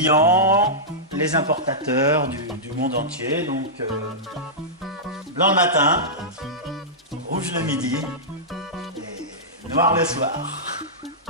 clients, les importateurs du monde entier. Donc, blanc le matin, rouge le midi et noir le soir.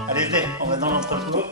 Allez, venez, on va dans l'entrepôt.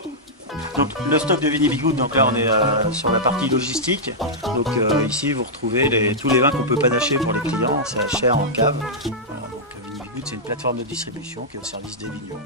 Donc le stock de Vinny Bigoud, donc là on est sur la partie logistique. Donc ici vous retrouvez tous les vins qu'on peut panacher pour les clients, c'est à Cher en cave. Voilà, donc Vinny Bigoud c'est une plateforme de distribution qui est au service des vignerons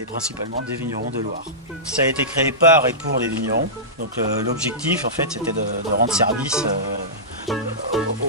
et principalement des vignerons de Loire. Ça a été créé par et pour les vignerons. Donc l'objectif en fait c'était de rendre service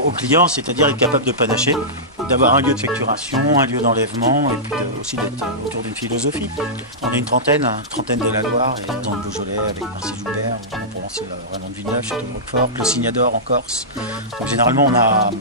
aux clients, c'est-à-dire être capable de panacher, d'avoir un lieu de facturation, un lieu d'enlèvement et puis aussi d'être autour d'une philosophie. On est une trentaine de la Loire et dans le Beaujolais avec Marcy-Joubert, en Provence, Raymond de Villeneuve, Château de Roquefort, le Signador en Corse. Donc généralement on a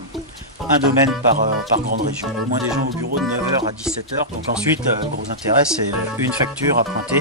un domaine par grande région. Au moins des gens au bureau de 9h à 17h. Donc ensuite, gros intérêt, c'est une facture à pointer.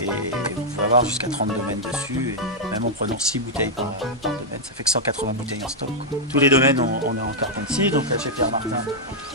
Et vous pouvez avoir jusqu'à 30 domaines dessus, et même en prenant 6 bouteilles par domaine, ça fait que 180 bouteilles en stock. Tous les domaines, on est en carton de 6, donc là chez Pierre Martin,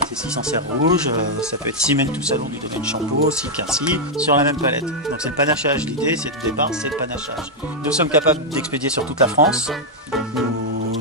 c'est 6 en serre rouge, ça peut être 6 mènes tout salon du domaine Champeau, 6 Quincy, sur la même palette. Donc c'est le panachage, l'idée c'est de départ, c'est le panachage. Nous sommes capables d'expédier sur toute la France.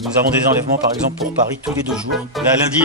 Nous avons des enlèvements par exemple pour Paris tous les 2 jours. Là lundi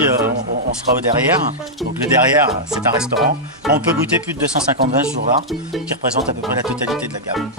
on sera au derrière. Donc le derrière c'est un restaurant. On peut goûter plus de 250 vins ce jour-là, qui représente à peu près la totalité de la gamme.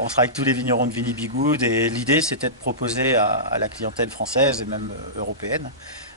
On sera avec tous les vignerons de Vinny Bigoud et l'idée c'était de proposer à la clientèle française et même européenne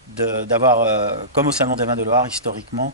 d'avoir, comme au Salon des vins de Loire historiquement,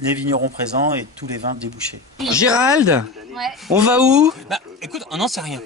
les vignerons présents et tous les vins débouchés. Gérald, Ouais. on va où? Bah écoute, on n'en sait rien.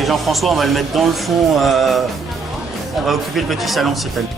Et Jean-François, on va le mettre dans le fond, on va occuper le petit salon cette année.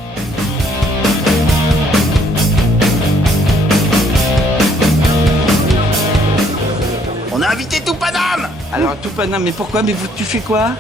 On a invité tout Paname. Alors tout Paname, mais pourquoi? Mais tu fais quoi?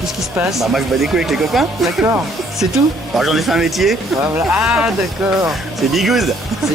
Qu'est-ce qui se passe? Bah moi je bats des coups avec les copains. D'accord, c'est tout? Alors j'en ai fait un métier, Voilà. Ah d'accord, c'est Bigoud.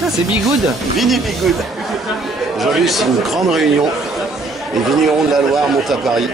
c'est Bigoud? Vinny Bigoud. Aujourd'hui, c'est une grande réunion. Les vignerons de la Loire montent à Paris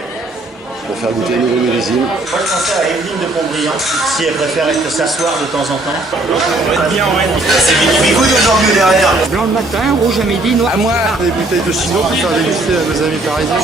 pour faire goûter les nouveaux millésimes. Moi je pensais à Evelyne de Pontbriand, si elle préfère s'asseoir de temps en temps. On va être bien, ouais. C'est Vinny Bigoud aujourd'hui derrière. Blanc le matin, rouge à midi, noir à moi. Des bouteilles de Chino pour faire déguster à nos amis parisiens.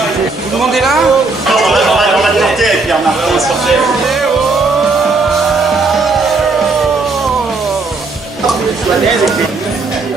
Vous demandez là? On va te tenter avec Pierre Martin sur scène.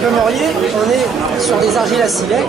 Le Maurier, on est sur des argiles à silet.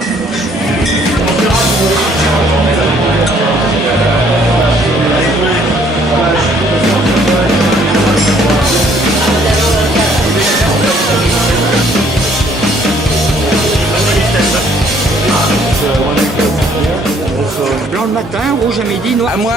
Blanc le matin, rouge à midi, noir à moi.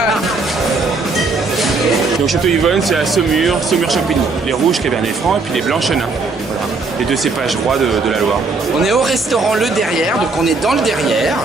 Donc Château Yvonne, c'est à Saumur, Saumur-Champigny. Les rouges, Cabernet Franc, et puis les blancs, Chenin. Voilà. Les 2 cépages rois de la Loire. On est au restaurant Le Derrière, donc on est dans le derrière.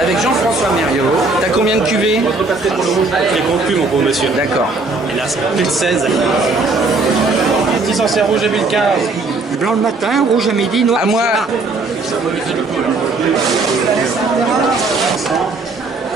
Avec Jean-François Mériot. T'as combien de cuvées? Je les compte plus, mon pauvre monsieur. D'accord. Et là c'est plus de 16. 10 en serre rouge 2015. Blanc le matin, rouge à midi, noir à moi.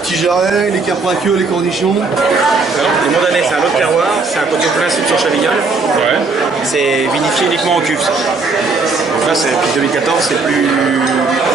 Petit jarret, les capraqueux, les cornichons. Les Mondanais, c'est un autre terroir, c'est un côté plein sud sur Chavignol. Ouais. C'est vinifié uniquement en cuve. Donc là, depuis 2014, c'est plus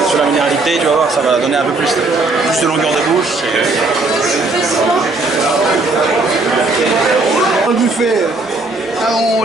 sur la minéralité, tu vas voir, ça va donner un peu plus de longueur de bouche. On le buffet,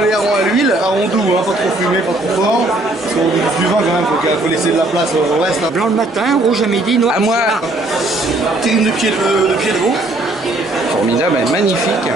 les harengs à l'huile, harengs doux, hein, pas trop fumé, pas trop fort. Parce qu'on dit du vin quand même, donc il faut laisser de la place au reste. Là. Blanc le matin, rouge à midi, noir à moi. Terrine de pied de veau. Formidable, elle est magnifique.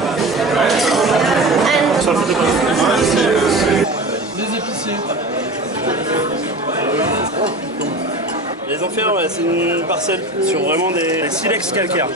Les enfers, ouais, c'est une parcelle sur vraiment des silex calcaires.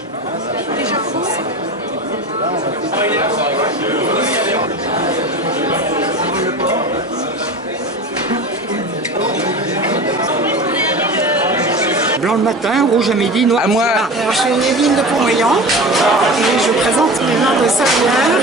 Blanc le matin, rouge à midi, noir. À moi. Alors, je suis Evelyne de Pont-Moyan et je présente les vins de Savoyard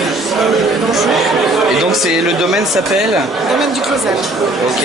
d'Anjou, Et donc le domaine s'appelle domaine du Clausel. Ok.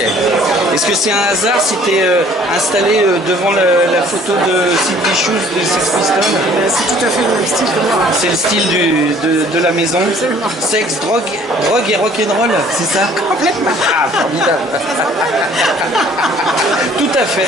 Est-ce que c'est un hasard si tu es installé devant la photo de Sid Vicious de Sex Pistols? C'est tout à fait le même style que moi. C'est le style de la maison. Absolument. Sexe, drogue et rock'n'roll, c'est ça? Complètement. Ah, formidable. Tout à fait.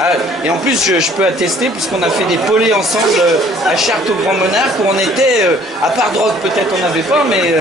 Ah, et en plus, je peux attester, puisqu'on a fait des pollés ensemble à Chartres au Grand Monarque, où on était, à part drogue peut-être on n'avait pas, mais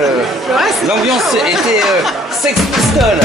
l'ambiance était Sex Pistols.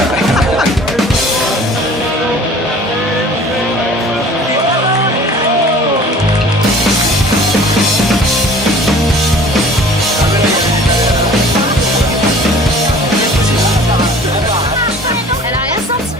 Elle a rien senti.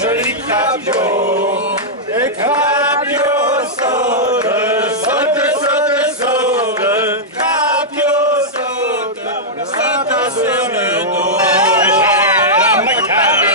Joli crapio, et crapio saute, saute, saute, saute, crapio saute, saute sur le dos. La macabre,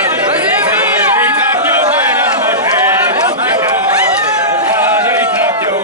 crapio,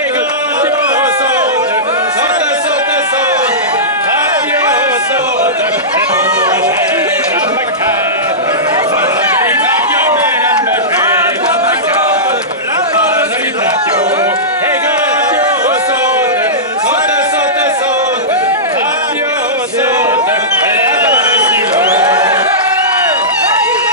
et crapio saute, saute, saute, saute, crapio saute, la macabre.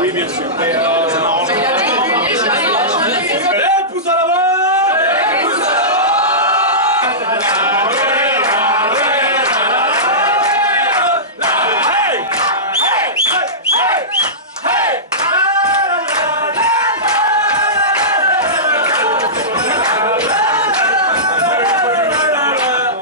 Oui, bien sûr. Pousse à l'avant!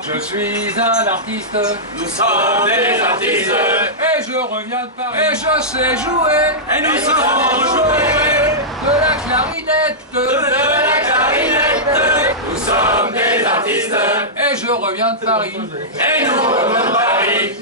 Je suis un artiste. Nous sommes des artistes Et je reviens de Paris. Et je sais jouer. et nous savons jouer De la clarinette. de la clarinette. Nous sommes des artistes Et je reviens de Paris. et nous revenons de Paris.